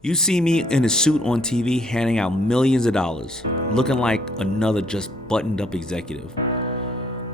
You see me in a suit on TV handing out millions of dollars, looking like another just buttoned up executive.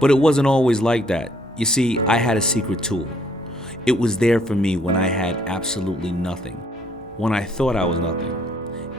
But it wasn't always like that. You see, I had a secret tool. It was there for me when I had absolutely nothing, when I thought I was nothing,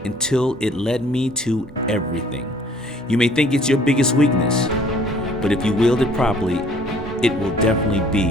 until it led me to everything. You may think it's your biggest weakness, but if you wield it properly, it will definitely be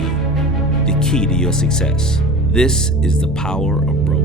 the key to your success. This is the power of broke.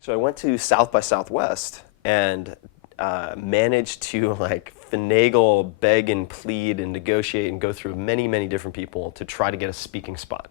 So I went to South by Southwest and managed to like finagle, beg and plead and negotiate and go through many, many different people to try to get a speaking spot.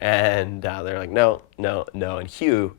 And they're like, no, no, no. And Hugh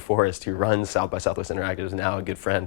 Forrest, who runs South by Southwest Interactive, is now a good friend.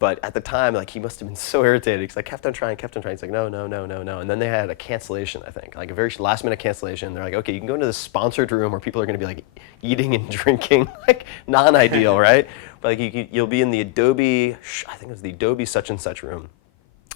But at the time, like, he must have been so irritated because I kept on trying. He's like, no, no, no, no, no. And then they had a cancellation, I think, like a very last minute cancellation. They're like, okay, you can go into the sponsored room where people are going to be like eating and drinking, like non-ideal, right? But like you'll be in the Adobe, I think it was the Adobe such and such room,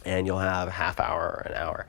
and you'll have a half hour or an hour.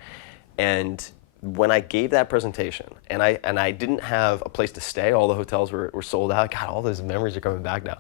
And when I gave that presentation, and I didn't have a place to stay, all the hotels were sold out. God, all those memories are coming back now.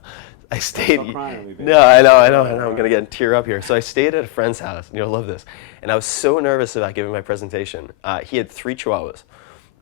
I stayed. No, I know. I'm gonna get tear up here. So I stayed at a friend's house, and you'll love this. And I was so nervous about giving my presentation. He had 3 chihuahuas,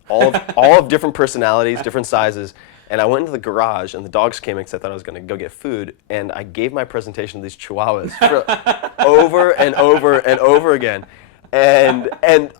all of different personalities, different sizes. And I went into the garage, and the dogs came in because I thought I was gonna go get food. And I gave my presentation to these chihuahuas for over and over and over again. And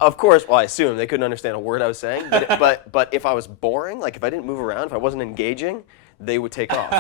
of course, well, I assume they couldn't understand a word I was saying. But if I was boring, like if I didn't move around, if I wasn't engaging, they would take off.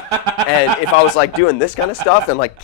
And if I was like doing this kind of stuff and like,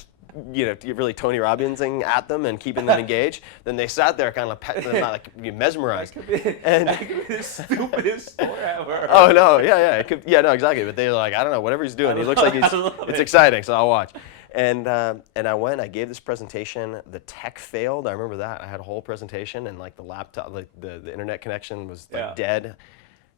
you know, really Tony Robbinsing at them and keeping them engaged, then they sat there kind of like mesmerized. That could be the stupidest story ever. Oh no, yeah, it could, yeah, no, exactly. But they're like, I don't know, whatever he's doing, he looks like it's exciting, so I'll watch. And I went, I gave this presentation. The tech failed. I remember that. I had a whole presentation, and like the laptop, like the internet connection was like dead.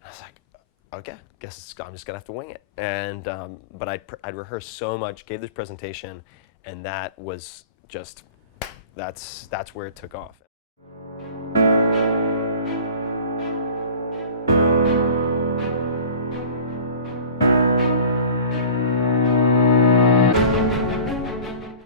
I was like, okay, I'm just gonna have to wing it. And but I'd rehearsed so much, gave this presentation, and that was just that's where it took off.